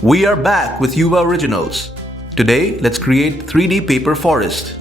We are back with Youva Originals. Today, let's create 3D paper forest.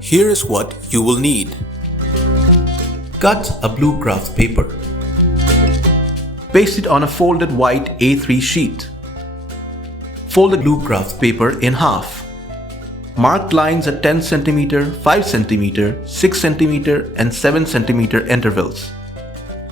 Here is what you will need. Cut a blue craft paper. Paste it on a folded white A3 sheet. Fold the blue craft paper in half. Mark lines at 10 cm, 5 cm, 6 cm and 7 cm intervals.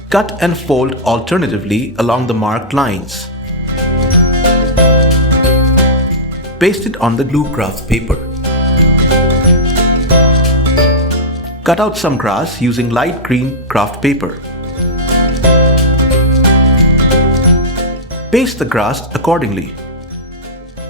Cut and fold alternatively along the marked lines. Paste it on the glue craft paper. Cut out some grass using light green craft paper. Paste the grass accordingly.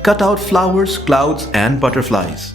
Cut out flowers, clouds and butterflies.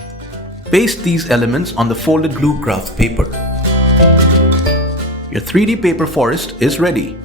Paste these elements on the folded glue craft paper. Your 3D paper forest is ready.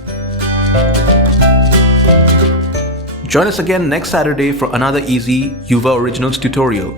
Join us again next Saturday for another easy Youva Originals tutorial.